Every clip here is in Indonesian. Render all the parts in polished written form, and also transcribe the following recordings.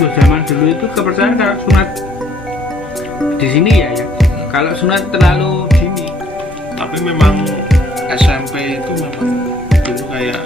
Zaman dulu itu kepercayaan kalau sunat di sini ya. Kalau sunat terlalu dini. Tapi memang SMP itu memang dulu kayak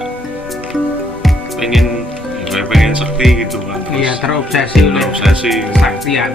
pengen sakti gitu kan. Iya, terobsesi oleh kesaktian.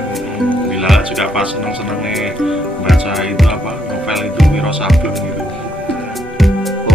Bila juga pas senang-senangnya baca itu apa novel itu Wiro Sableng gitu.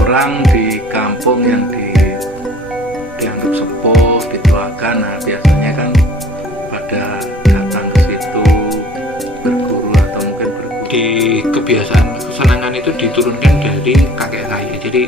Orang di kampung yang dianggap sepuh, dituakan, nah biasanya kan pada datang ke situ berguru atau mungkin berguru. Di kebiasaan kesenangan itu diturunkan dari kakek saya. Jadi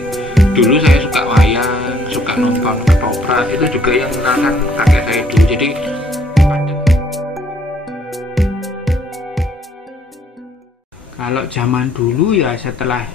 dulu saya suka wayang, suka nonton ketoprak, itu juga yang mengenalkan kakek saya dulu. Jadi kalau zaman dulu ya setelah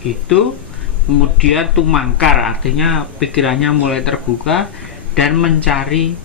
itu kemudian tumangkar, artinya pikirannya mulai terbuka dan mencari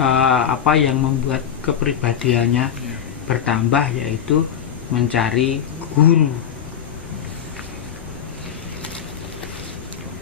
apa yang membuat kepribadiannya bertambah, yaitu mencari guru.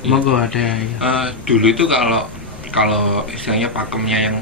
Monggo ada ya. Dulu itu kalau istilahnya pakemnya yang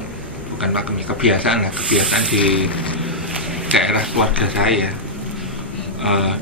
bukan pakemnya, kebiasaan di daerah keluarga saya,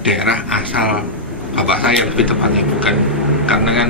daerah asal bapak saya lebih tepatnya, bukan karena kan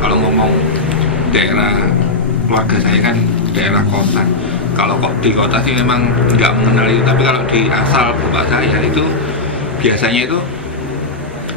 kalau ngomong daerah keluarga saya kan daerah kota. Kalau kok di kota sih memang nggak mengenal itu, tapi kalau di asal bapak saya itu biasanya itu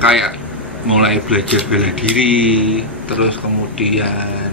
kayak mulai belajar bela diri, terus kemudian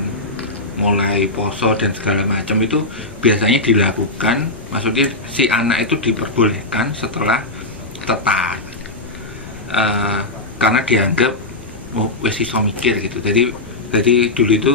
mulai poso dan segala macam itu biasanya dilakukan, maksudnya si anak itu diperbolehkan setelah tetat, karena dianggap wis iso mikir gitu. Jadi dulu itu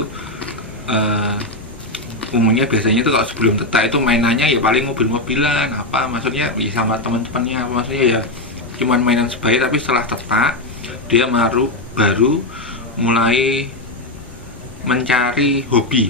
umumnya biasanya itu kalau sebelum tetat itu mainannya ya paling mobil-mobilan apa, maksudnya ya sama teman-temannya, maksudnya ya cuman mainan sebaya. Tapi setelah tetat dia baru mulai mencari hobi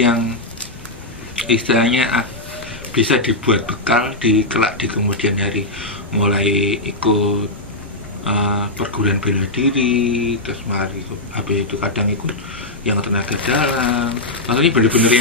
yang istilahnya bisa dibuat bekal kelak di kemudian hari. Mulai ikut perguruan bela diri, terus mari habis itu kadang ikut yang tenaga dalam, maksudnya bener-bener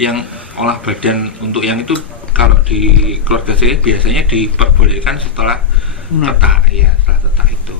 yang olah badan. Untuk yang itu kalau di keluarga saya biasanya diperbolehkan setelah tetat ya, setelah tetat itu,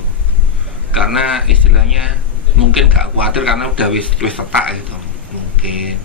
karena istilahnya mungkin gak khawatir karena udah wis tetak gitu mungkin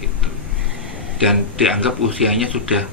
gitu. Dan dianggap usianya sudah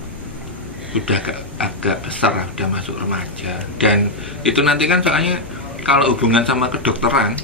agak besar lah, udah masuk remaja. Dan itu nanti kan soalnya kalau hubungan sama kedokteran,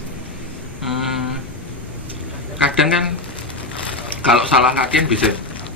kadang kan kalau salah kakian bisa,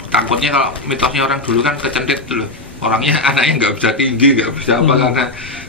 takutnya kalau mitosnya orang dulu kan kecentit tuh loh, orangnya anaknya nggak bisa tinggi, nggak bisa apa,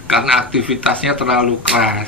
karena aktivitasnya terlalu keras.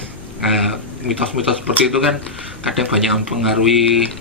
Mitos-mitos seperti itu kan kadang banyak mempengaruhi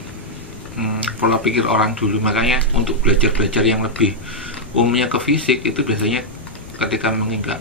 pola pikir orang dulu. Makanya untuk belajar yang lebih umumnya ke fisik itu biasanya ketika menginjak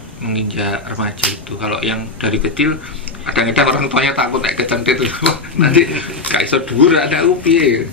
remaja itu. Kalau yang dari kecil kadang-kadang orang tuanya takut naik kecentit itu, nanti gak iso dhuwur ada upi.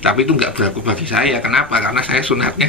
Tapi itu nggak berlaku bagi saya. Kenapa? Karena saya sunatnya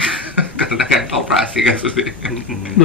karena kan operasi kasusnya.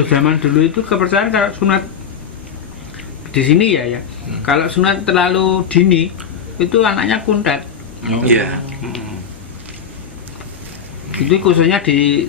Zaman dulu itu kepercayaan kalau sunat di sini ya. Kalau sunat terlalu dini itu anaknya kuntet. Iya. Itu khususnya di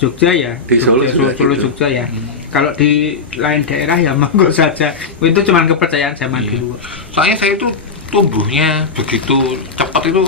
Jogja ya, di Solo gitu. Jogja ya. Kalau di lain daerah ya monggo saja. Itu cuma kepercayaan zaman dulu. Soalnya saya itu tumbuhnya begitu cepat itu.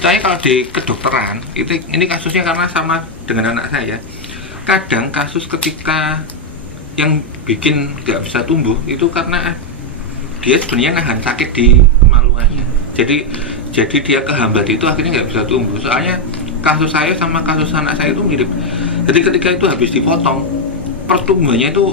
Saya kalau di kedokteran itu, ini kasusnya karena sama dengan anak saya. Kadang kasus ketika yang bikin nggak bisa tumbuh itu karena dia sebenarnya nahan sakit di kemaluannya. Jadi dia kehambat itu akhirnya nggak bisa tumbuh. Soalnya kasus saya sama kasus anak saya itu mirip. Jadi ketika itu habis dipotong, pertumbuhannya itu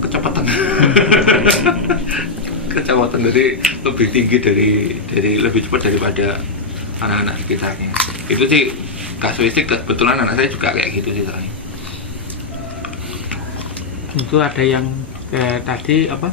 kecepatan. Kecepatan dari lebih tinggi dari lebih cepat daripada anak-anak sekitarnya. Itu sih kasuistik, kebetulan anak saya juga kayak gitu sih soalnya. Itu ada yang tadi apa,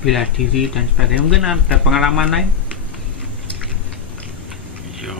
bela diri dan sebagainya. Mungkin ada pengalaman lain? Yo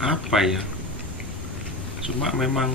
apa ya, cuma memang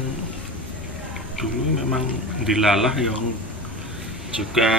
dulu memang dilalah yang juga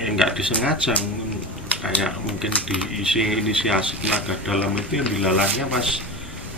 nggak disengaja, kayak mungkin diisi inisiasi tenaga dalam itu yang dilalahnya pas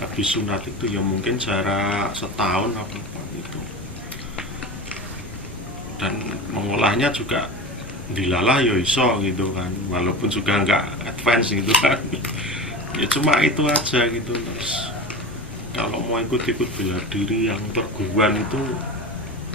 habis sunat itu ya mungkin jarak setahun apa gitu, dan mengolahnya juga dilalah ya iso gitu kan, walaupun juga nggak advance gitu kan. Ya cuma itu aja gitu. Terus kalau mau ikut-ikut bela diri yang perguruan itu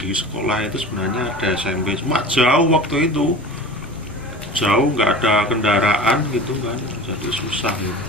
di sekolah itu sebenarnya ada SMP, cuma jauh waktu itu, jauh, nggak ada kendaraan gitu kan, jadi susah gitu.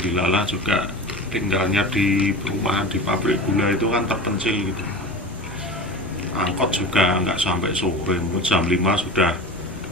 Dilalah juga tinggalnya di perumahan di pabrik gula itu kan terpencil gitu. Angkot juga nggak sampai sore, jam 5 sudah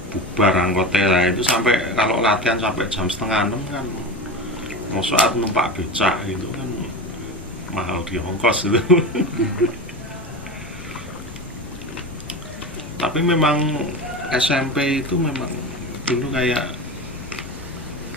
bubar angkotnya lah. Itu sampai kalau latihan sampai jam setengah 6 kan, mau saat numpak becak gitu kan mahal di ongkos gitu. Tapi memang SMP itu memang dulu kayak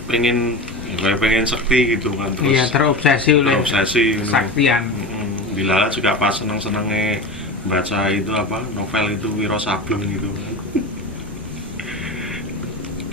pengen sakti gitu kan, terus Iya, terobsesi oleh kesaktian. Dilalah juga pas seneng-senengnya baca itu apa novel itu Wiro Sableng gitu kan.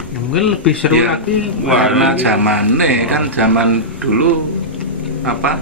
Ya, mungkin lebih seru Ya, lagi karena zamannya kan zaman dulu apa?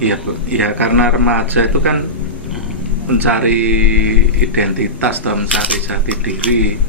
Iya karena remaja itu kan mencari identitas atau mencari jati diri.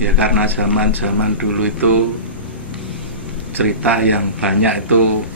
Ya karena zaman dulu itu cerita yang banyak itu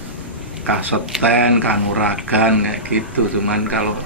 kaseten, kanuragan kayak gitu. Cuman kalau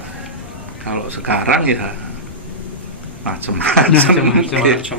sekarang ya macam-macam.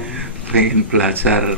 Pengen belajar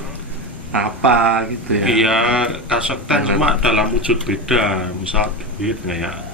apa gitu ya. Iya, kasetan cuma dalam wujud beda. Misal duit kayak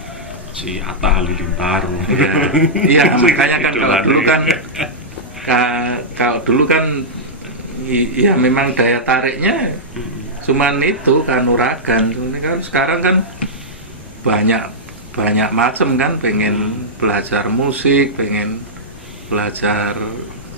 si Atta Halilintar. Iya, makanya kan kalau dulu kan ya memang daya tariknya cuman itu kanuragan. Kan sekarang kan banyak macam kan, pengen belajar musik, pengen belajar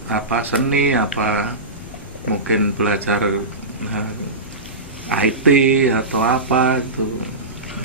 apa seni, apa mungkin belajar IT atau apa gitu.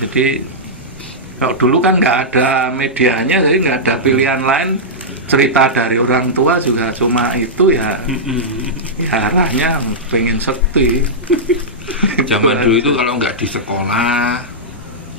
Jadi kalau dulu kan nggak ada medianya, jadi nggak ada pilihan lain. Cerita dari orang tua juga cuma itu ya, ya arahnya pengen sekti. Zaman dulu itu kalau nggak di sekolah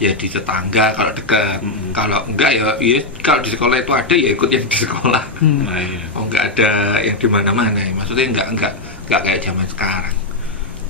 ya di tetangga kalau dekat, kalau enggak ya kalau di sekolah itu ada ya ikut yang di sekolah. Nah, iya. Oh nggak ada yang di mana-mana ya. Maksudnya nggak kayak zaman sekarang.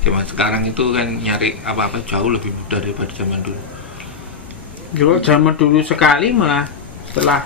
Zaman sekarang itu kan nyari apa-apa jauh lebih mudah daripada zaman dulu. Kalau zaman dulu sekali malah setelah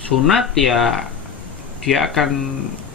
sunat ya dia akan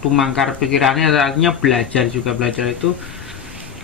tumangkar pikirannya, artinya belajar itu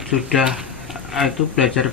sudah itu belajar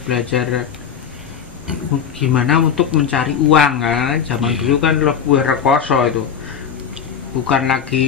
gimana untuk mencari uang kan. Zaman dulu kan lebih rekoso itu, bukan lagi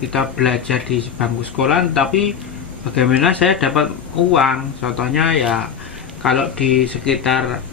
kita belajar di bangku sekolah, tapi bagaimana saya dapat uang. Contohnya ya kalau di sekitar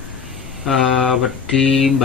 Wedi,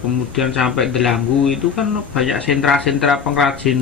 kemudian sampai Delanggu itu kan banyak sentra-sentra pengrajin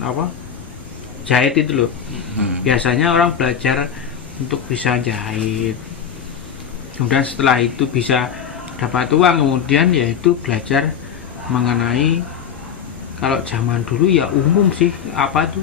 apa jahit itu loh. Biasanya orang belajar untuk bisa jahit, kemudian setelah itu bisa dapat uang, kemudian yaitu belajar mengenai, kalau zaman dulu ya umum sih apa tuh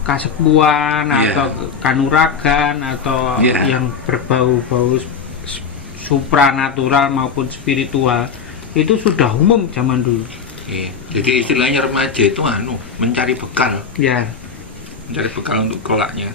kasepuan atau kanuragan atau yang berbau-bau supranatural maupun spiritual itu sudah umum zaman dulu. Jadi istilahnya remaja itu mencari bekal. Ya. Mencari bekal untuk kelaknya.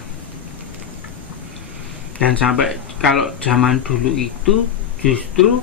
Dan sampai kalau zaman dulu itu justru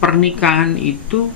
pernikahan itu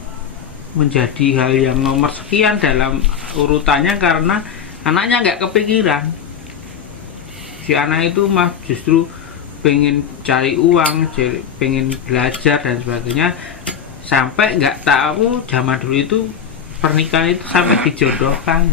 menjadi hal yang nomor sekian dalam urutannya, karena anaknya nggak kepikiran. Si anak itu mah justru pengen cari uang, pengen belajar dan sebagainya, sampai nggak tahu zaman dulu itu pernikahan itu sampai dijodohkan.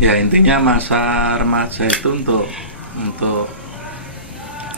Ya intinya masa remaja itu untuk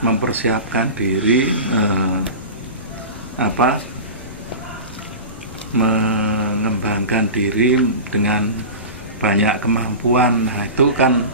mempersiapkan diri mengembangkan diri dengan banyak kemampuan. Nah itu kan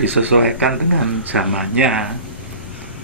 disesuaikan dengan zamannya.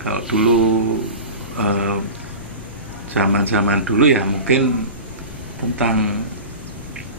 Kalau dulu zaman dulu ya mungkin tentang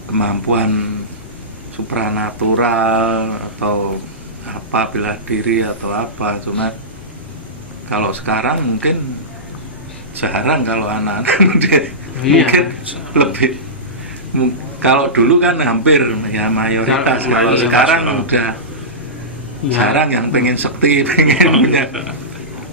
kemampuan supranatural atau apa bela diri atau apa. Cuma kalau sekarang mungkin jarang kalau anak-anak mungkin lebih kalau dulu kan hampir ya mayoritas. Kalau sekarang udah jarang yang pengen sekti, pengen punya.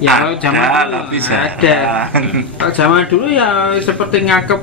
Ya kalau zaman tapi ada. Kalau zaman dulu ya seperti ngakep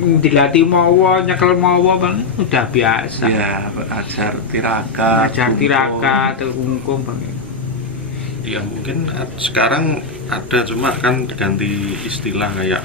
dilatih mawa, nyekel mawa bang, udah biasa. Ya, ajar tirakat, terungkum bang. Ya mungkin sekarang ada, cuma kan ganti istilah kayak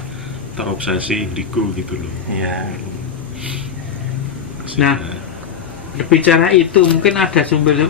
terobsesi indigo gitu loh. Iya. Nah, berbicara itu mungkin ada sumber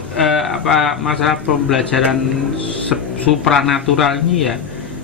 masalah pembelajaran supranatural ini ya.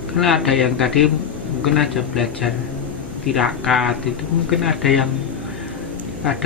Karena ada yang tadi mungkin ada belajar tirakat, itu mungkin ada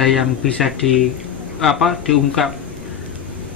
yang bisa diungkap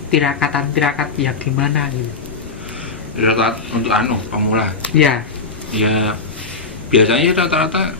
tirakat ya gimana gitu. Tirakat untuk pemula. Ya. Ya biasanya rata-rata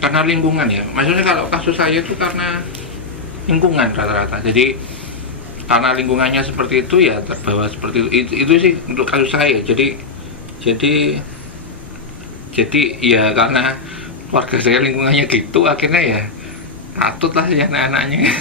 karena lingkungan ya. Maksudnya kalau kasus saya itu karena lingkungan rata-rata. Jadi karena lingkungannya seperti itu ya terbawa seperti itu. Itu sih untuk kasus saya. Jadi ya karena keluarga saya lingkungannya gitu, akhirnya ya atut lah ya anak-anaknya.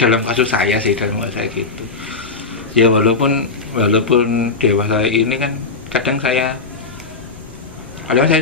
Dalam kasus saya gitu. Ya walaupun dewasa ini kan kadang saya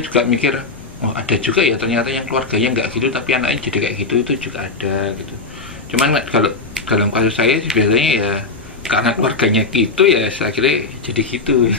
juga mikir, oh ada juga ya ternyata yang keluarganya nggak gitu tapi anaknya jadi kayak gitu, itu juga ada gitu. Cuman kalau dalam kasus saya sih biasanya ya karena keluarganya gitu ya saya kira jadi gitu.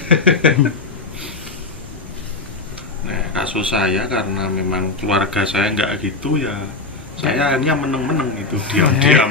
Nah, kasus saya karena memang keluarga saya nggak gitu ya, saya hanya meneng-meneng itu diam-diam.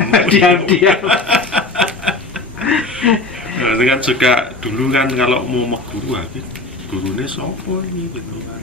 Nah, itu kan juga dulu kan kalau mau guru lagi, gurunya sopo ini gitu kan.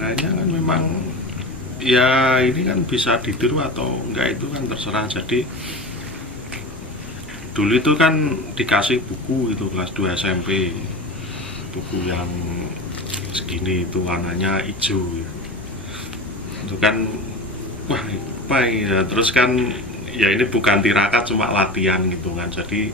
Makanya kan memang ya ini kan bisa ditiru atau enggak itu kan terserah. Jadi dulu itu kan dikasih buku itu kelas 2 SMP, buku yang segini itu warnanya hijau gitu. Itu kan wah apa ya, terus kan ya ini bukan tirakat cuma latihan gitu kan, jadi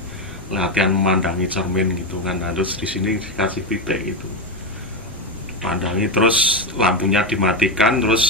latihan memandangi cermin gitu kan. Nah, terus di sini dikasih titik gitu, pandangi, terus lampunya dimatikan, terus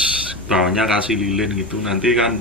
bawahnya kasih lilin gitu. Nanti kan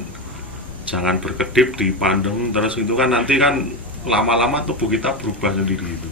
jangan berkedip, dipandang terus itu kan, nanti kan lama-lama tubuh kita berubah sendiri itu,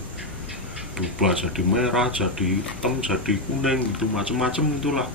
berubah jadi merah, jadi hitam, jadi kuning gitu, macam-macam itulah.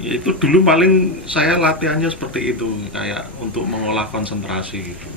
Ya, itu dulu paling saya latihannya seperti itu, kayak untuk mengolah konsentrasi gitu.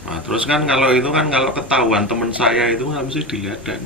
Nah, terus kan kalau itu kan kalau ketahuan teman saya itu kan mesti dilihat dan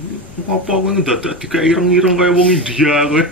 apa kowe dadak dikai ireng-ireng kayak wong India kowe.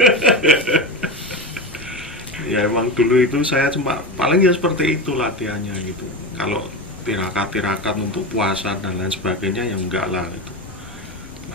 Ya emang dulu itu saya cuma paling ya seperti itu latihannya gitu. Kalau tirakat-tirakat untuk puasa dan lain sebagainya ya enggak lah itu.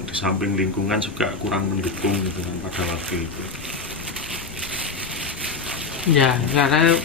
Di samping lingkungan juga kurang mendukung gitu kan pada waktu itu. Ya, karena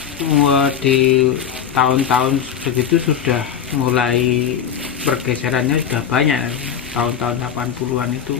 di tahun-tahun begitu sudah mulai pergeserannya sudah banyak. Tahun-tahun 80-an itu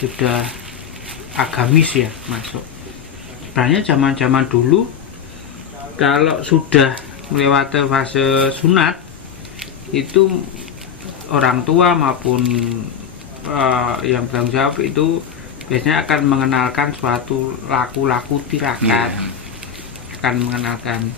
sudah agamis ya masuk. Sebenarnya zaman-zaman dulu kalau sudah melewati fase sunat itu orang tua maupun yang bertanggung jawab itu biasanya akan mengenalkan suatu laku-laku tirakat. Akan mengenalkan,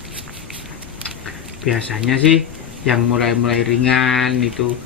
biasanya sih yang mulai ringan itu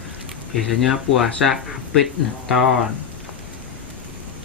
biasanya puasa apit neton.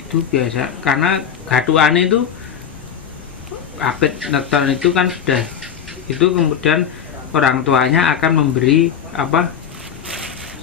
Itu biasa karena gaduan itu apit neton itu kan sudah itu, kemudian orang tuanya akan memberi apa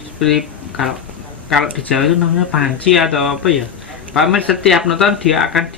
seperti kalau di Jawa itu namanya panci atau apa ya, Pak Mir, setiap nonton dia akan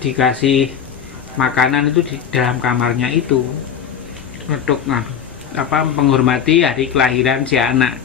dikasih makanan itu di dalam kamarnya itu untuk menghormati hari kelahiran si anak.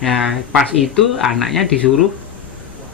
Ya pas itu anaknya disuruh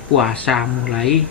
puasa, mulai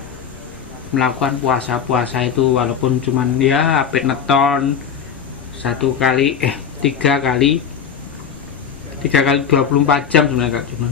melakukan puasa itu walaupun cuman ya apit neton 3 kali 24 jam sebenarnya Kak, cuman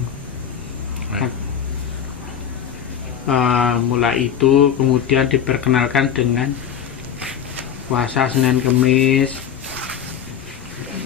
mulai itu kemudian diperkenalkan dengan puasa Senin Kemis,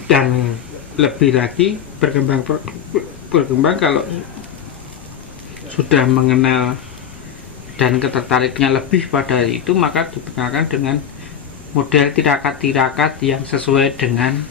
dan lebih lagi berkembang kalau sudah mengenal dan ketertariknya lebih pada itu, maka diperkenalkan dengan model tirakat-tirakat yang sesuai dengan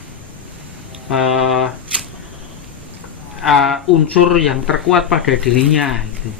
unsur yang terkuat pada dirinya gitu.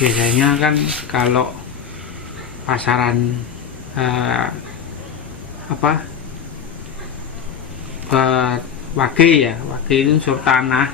Biasanya kan kalau pasaran wage itu unsur tanah,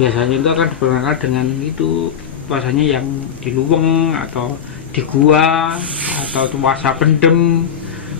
biasanya itu akan diperkenalkan dengan itu puasanya yang di luweng atau di gua atau puasa pendem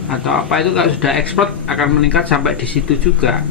atau apa, itu kalau sudah expert akan meningkat sampai di situ juga.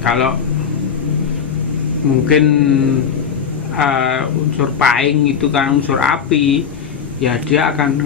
Kalau mungkin unsur paing itu kan unsur api, ya dia akan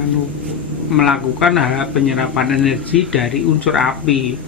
melakukan hal penyerapan energi dari unsur api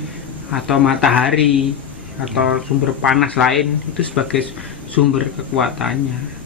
atau matahari atau sumber panas lain itu sebagai sumber kekuatannya.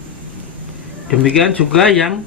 Demikian juga yang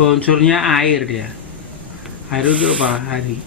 unsurnya air dia. Air itu apa? Hari.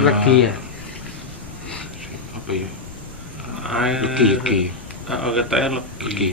Legi ya. Apa ya? Air. Legi. Katanya legi.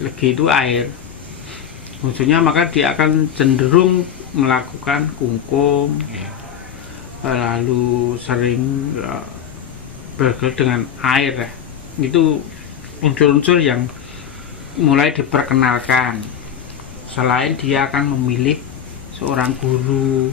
Legi itu air. Maksudnya maka dia akan cenderung melakukan kungkum, lalu sering bergerak dengan air. Itu unsur-unsur yang mulai diperkenalkan. Selain dia akan memilih seorang guru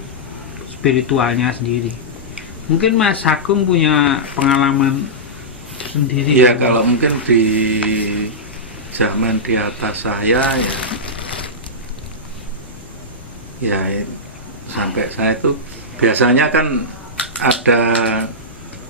spiritualnya sendiri. Mungkin Mas Agung punya pengalaman sendiri. Ya, kalau mungkin di zaman di atas saya ya sampai saya itu biasanya kan ada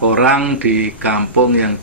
orang di kampung yang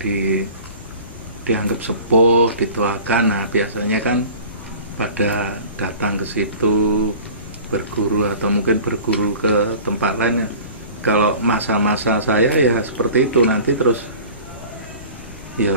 dianggap sepuh, dituakan. Nah, biasanya kan pada datang ke situ berguru atau mungkin berguru ke tempat lain. Kalau masa-masa saya ya seperti itu, nanti terus ya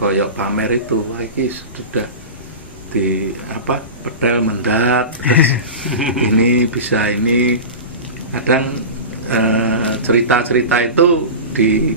koyok pamer itu, wah ini sudah di pedal mendat, ini bisa ini. Kadang cerita-cerita itu di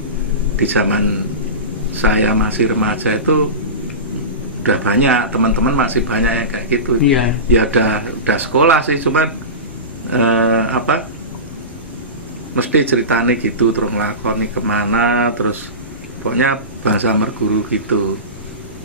zaman saya masih remaja itu udah banyak, teman-teman masih banyak yang kayak gitu. Iya. Ya udah sekolah sih, cuman mesti ceritanya gitu, terus ngelakoni kemana, terus pokoknya bahasa merguru gitu.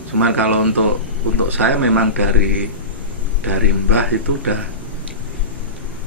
Cuman kalau untuk saya memang dari mbah itu udah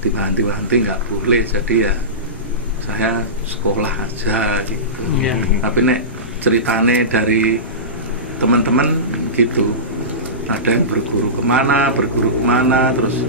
dibanti-banti nggak boleh, jadi ya saya sekolah aja gitu. Iya. Tapi nek ceritane dari teman-teman gitu, ada yang berguru kemana, terus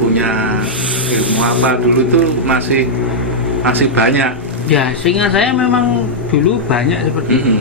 punya ilmu apa, dulu tuh masih banyak. Ya, sehingga saya memang dulu banyak seperti itu.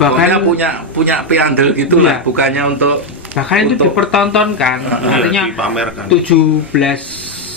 Bahkan punya piandel gitu lah, bukannya untuk bahkan itu dipertontonkan, artinya dipamerkan. 17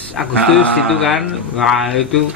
Agustus itu kan, wah itu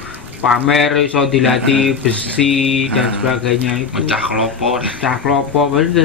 pamer iso dilatih besi dan sebagainya itu. Mecah kelopo. Dan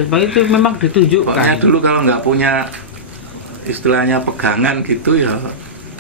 sebagainya itu memang ditunjukkan. Pokoknya dulu kalau nggak punya istilahnya pegangan gitu ya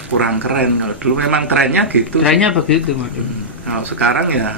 kurang keren. Kalau dulu memang trennya gitu. Trennya begitu, Mas. Kalau sekarang ya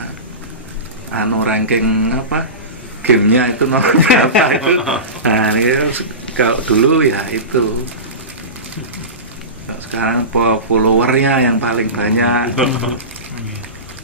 ranking gamenya itu nomor berapa itu. Nah, kalau dulu ya itu. Sekarang followernya yang paling banyak.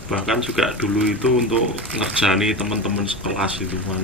Bahkan juga dulu itu untuk ngerjani teman-teman sekelas itu kan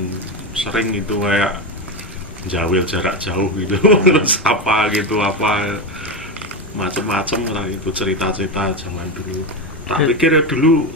sering itu kayak jawil jarak jauh gitu. Terus apa macem-macem lah itu cerita-cerita zaman dulu. Tak pikir ya dulu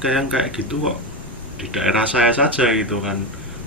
kayak gitu kok di daerah saya saja gitu kan.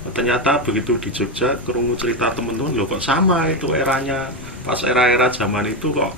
Ternyata begitu di Jogja kerungu cerita teman-teman, loh kok sama itu eranya, pas era zaman itu kok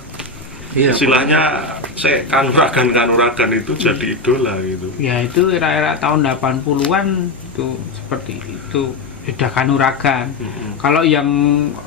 istilahnya saya kanuragan itu jadi idola gitu. Ya itu era-era tahun 80-an itu seperti itu sudah kanuragan. Kalau yang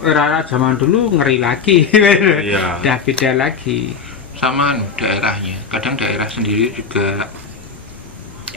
era zaman dulu ngeri lagi. Udah beda lagi. Sama daerahnya, kadang daerah sendiri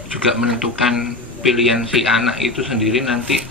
juga menentukan pilihan si anak itu sendiri nanti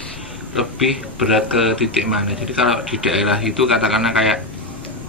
lebih berat ke titik mana. Jadi kalau di daerah itu katakanlah kayak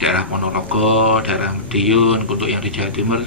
daerah Ponorogo, daerah Madiun, untuk yang di Jawa Timur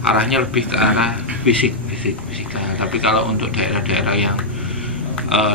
arahnya lebih ke arah fisikal. Tapi kalau untuk daerah-daerah yang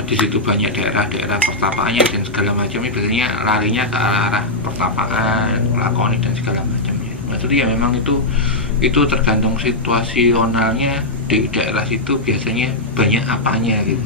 di situ banyak daerah-daerah pertapaannya dan segala macamnya, biasanya larinya ke arah pertapaan, lakoni dan segala macamnya. Maksudnya ya memang itu tergantung situasionalnya di daerah situ, biasanya banyak apanya gitu.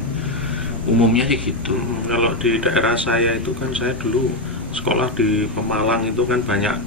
Umumnya sih gitu. Kalau di daerah saya itu kan, saya dulu sekolah di Pemalang itu kan banyak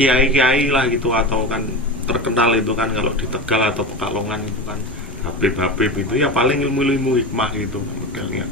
kiai-kiai lah gitu, atau kan terkenal itu kan kalau di Tegal atau Pekalongan itu kan Habib itu ya paling ilmu hikmah gitu modelnya.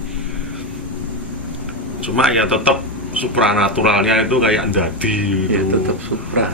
Cuma ya tetap supranaturalnya itu kayak ndadi gitu. Ya tetap supra.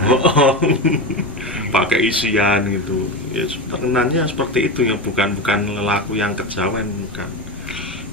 Pakai isian gitu. Ya terkenalnya seperti itu ya, bukan lelaku yang kejawen, bukan.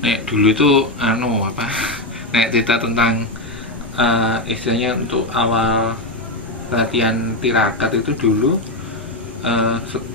Nek dulu itu nek cerita tentang istilahnya untuk awal latihan tirakat itu dulu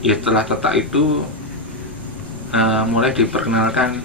ya setelah tetak itu mulai diperkenalkan.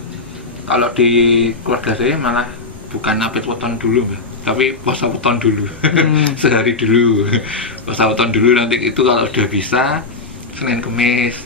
Kalau di keluarga saya malah bukan apit weton dulu, tapi puasa weton dulu. Sehari dulu puasa weton dulu, nanti itu kalau udah bisa Senin Kemis.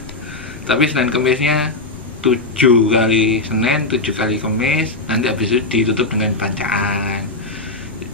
Tapi Senin Kemisnya 7 kali Senin, 7 kali Kemis, nanti habis itu ditutup dengan bacaan.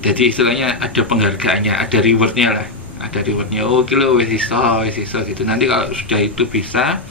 Jadi istilahnya ada penghargaannya, ada rewardnya lah, ada rewardnya. Oh kilo wis iso gitu. Nanti kalau sudah itu bisa,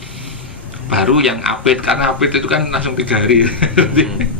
baru yang apit, karena apit itu kan langsung 3 hari.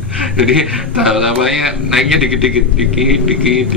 Jadi tahap-tahapnya naiknya dikit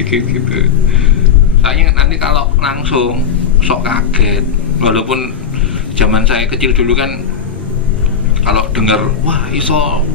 gitu. Soalnya nanti kalau langsung sok kaget. Walaupun zaman saya kecil dulu kan, kalau dengar wah iso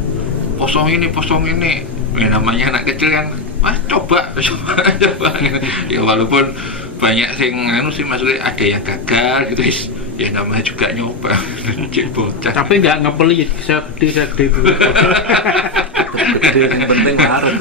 posong ini ya namanya anak kecil kan, mas coba ya walaupun banyak sing sih, maksudnya ada yang gagal gitu, ya namanya juga nyoba. Bocah tapi nggak ngepelit, sedih dulu. Gede yang penting harus.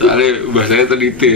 Soalnya bahasanya teliti.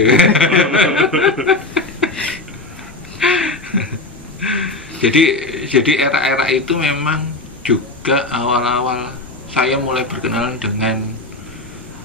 Jadi era-era itu memang juga awal-awal saya mulai berkenalan dengan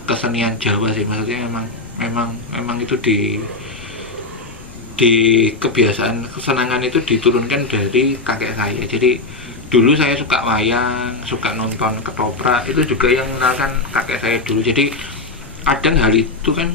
kesenian Jawa sih. Maksudnya memang itu di kebiasaan kesenangan itu diturunkan dari kakek saya. Jadi dulu saya suka wayang, suka nonton ketoprak, itu juga yang mengenalkan kakek saya dulu. Jadi kadang hal itu kan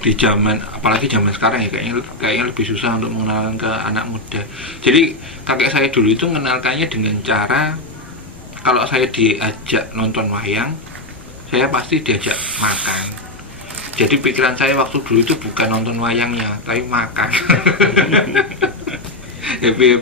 di zaman, apalagi zaman sekarang ya, kayaknya lebih susah untuk mengenalkan ke anak muda. Jadi kakek saya dulu itu mengenalkannya dengan cara, kalau saya diajak nonton wayang, saya pasti diajak makan. Jadi pikiran saya waktu dulu itu bukan nonton wayangnya, tapi makan. Happy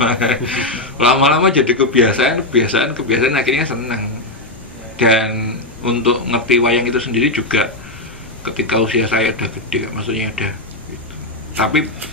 makan. Lama-lama jadi kebiasaan, akhirnya senang. Dan untuk ngerti wayang itu sendiri juga ketika usia saya udah gede, maksudnya udah gitu.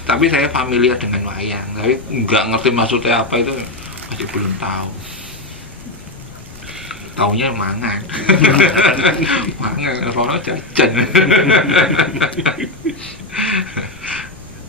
Tapi saya familiar dengan wayang, tapi nggak ngerti maksudnya apa itu masih belum tahu. Taunya mangan. Rono jajan.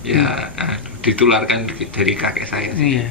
Ya, ditularkan dari kakek saya sih. Iya.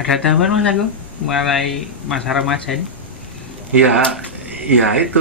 Ada tambahan Mas Agung mulai masa remaja ini? Ya itu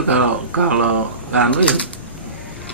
kalau ya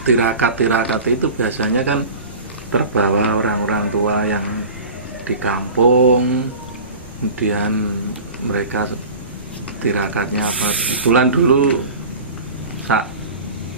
tirakat itu biasanya kan terbawa orang-orang tua yang di kampung, kemudian mereka tirakatnya apa. Kebetulan dulu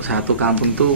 satu kampung tuh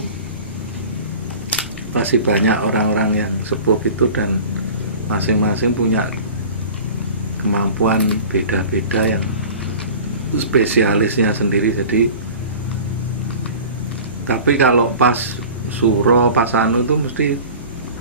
masih banyak orang-orang yang sepuh itu, dan masing-masing punya kemampuan beda-beda yang spesialisnya sendiri. Jadi tapi kalau pas suro, pas anu itu mesti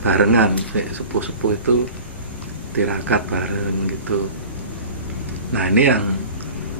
barengan, sepuh-sepuh itu tirakat bareng gitu. Nah ini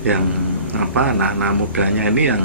yang anak-anak mudanya ini yang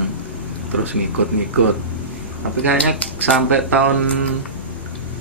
terus ngikut. Tapi kayaknya sampai tahun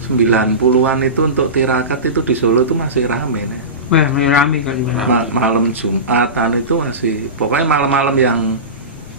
90-an itu untuk tirakat itu di Solo itu masih rame nih. Wah, rame kan Malam Jumatan itu masih, pokoknya malam-malam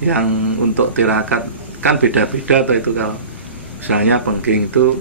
yang untuk tirakat kan beda-beda tuh itu. Kalau misalnya Pengging itu,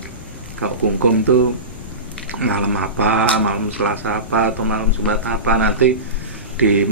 kalau Kungkum tuh malam apa, malam Selasa apa, atau malam Jumat apa, nanti di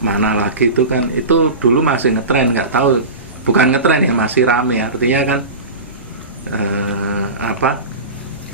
mana lagi itu kan, itu dulu masih ngetren, nggak tahu bukan ngetren ya, masih rame, artinya kan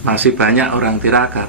masih banyak orang tirakat.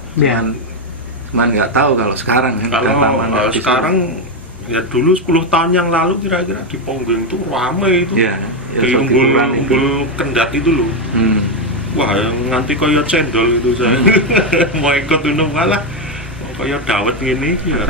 Cuman nggak tahu kalau sekarang kalau sekarang ya dulu 10 tahun yang lalu kira-kira di Ponggeng tuh rame itu. Di umbul kendat itu loh. Wah, yang nganti koyo cendol itu saya. Mau ikut itu malah koyo dawet gini ya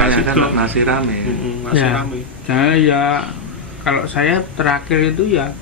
masih rame. Masih rame. Nah, ya kalau saya terakhir itu ya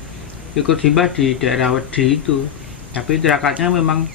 ikut simbah di daerah Wedi itu. Tapi tirakatnya memang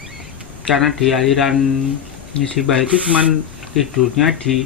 karena di aliran simbah itu cuman tidurnya di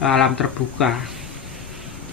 alam terbuka.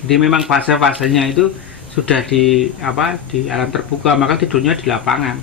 Jadi memang fase-fasenya itu sudah di alam terbuka, maka tidurnya di lapangan.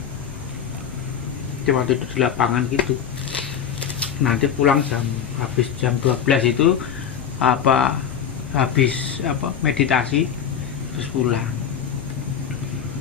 Cuma tidur di lapangan gitu. Nanti pulang habis jam 12 itu habis meditasi terus pulang.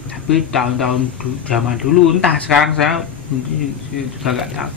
Tapi tahun-tahun zaman dulu, entah sekarang saya juga nggak tahu.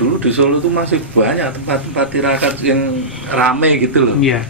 Dulu di Solo tuh masih banyak tempat-tempat tirakat yang rame gitu loh. Iya.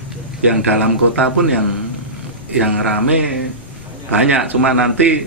Yang dalam kota pun yang rame banyak, cuma nanti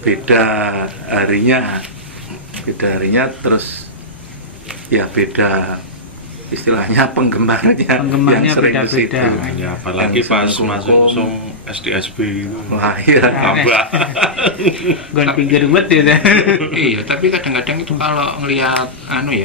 beda harinya terus ya beda istilahnya penggemarnya yang sering ke situ. Ya, apalagi pas masuk SDSB itu. Wah, iya. Abah. Gon pinggir banget ya. Iya, tapi kadang-kadang itu kalau ngelihat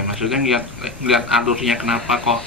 maksudnya ngelihat alurnya kenapa kok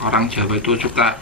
orang Jawa itu suka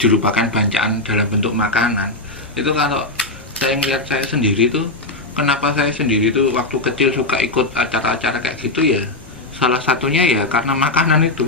dilupakan bacaan dalam bentuk makanan. Itu kalau saya ngelihat saya sendiri tuh, kenapa saya sendiri tuh waktu kecil suka ikut acara-acara kayak gitu ya, salah satunya ya karena makanan itu.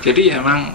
jadi emang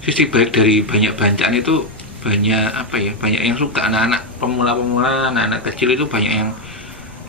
sisi baik dari banyak bacaan itu banyak yang suka. Anak-anak pemula-pemula, anak-anak kecil itu banyak yang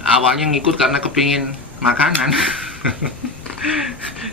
awalnya ngikut karena kepingin makanan.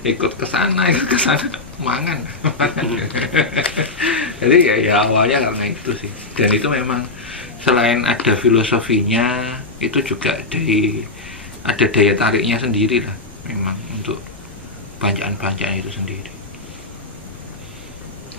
ikut ke sana mangan. Jadi ya awalnya karena itu sih. Dan itu memang selain ada filosofinya, itu juga ada daya tariknya sendiri lah memang untuk bacaan-bacaan itu sendiri.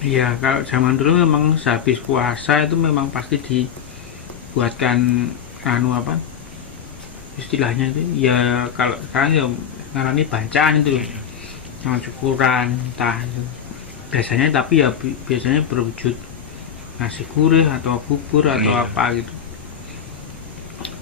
Iya, kalau zaman dulu memang sehabis puasa itu memang pasti dibuatkan istilahnya itu ya, kalau sekarang ya ngarani bacaan itu sama syukuran entah itu biasanya, tapi ya biasanya berwujud nasi gurih atau bubur atau apa gitu,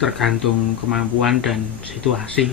tergantung kemampuan dan situasi.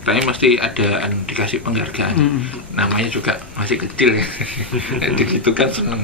Tapi mesti ada dikasih penghargaan. Namanya juga masih kecil ya. Gitu kan seneng.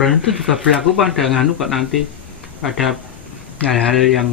Dan itu juga berlaku pada kok nanti ada hal-hal yang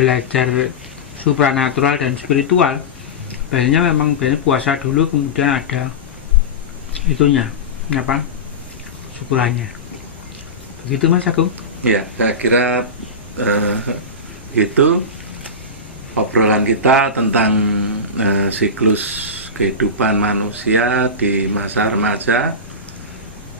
belajar supranatural dan spiritual. Biasanya puasa dulu, kemudian ada itunya syukurannya. Begitu Mas Agung? Ya, saya kira itu obrolan kita tentang siklus kehidupan manusia di masa remaja.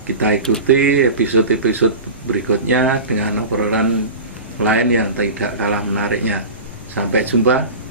Kita ikuti episode-episode berikutnya dengan obrolan lain yang tidak kalah menariknya. Sampai jumpa.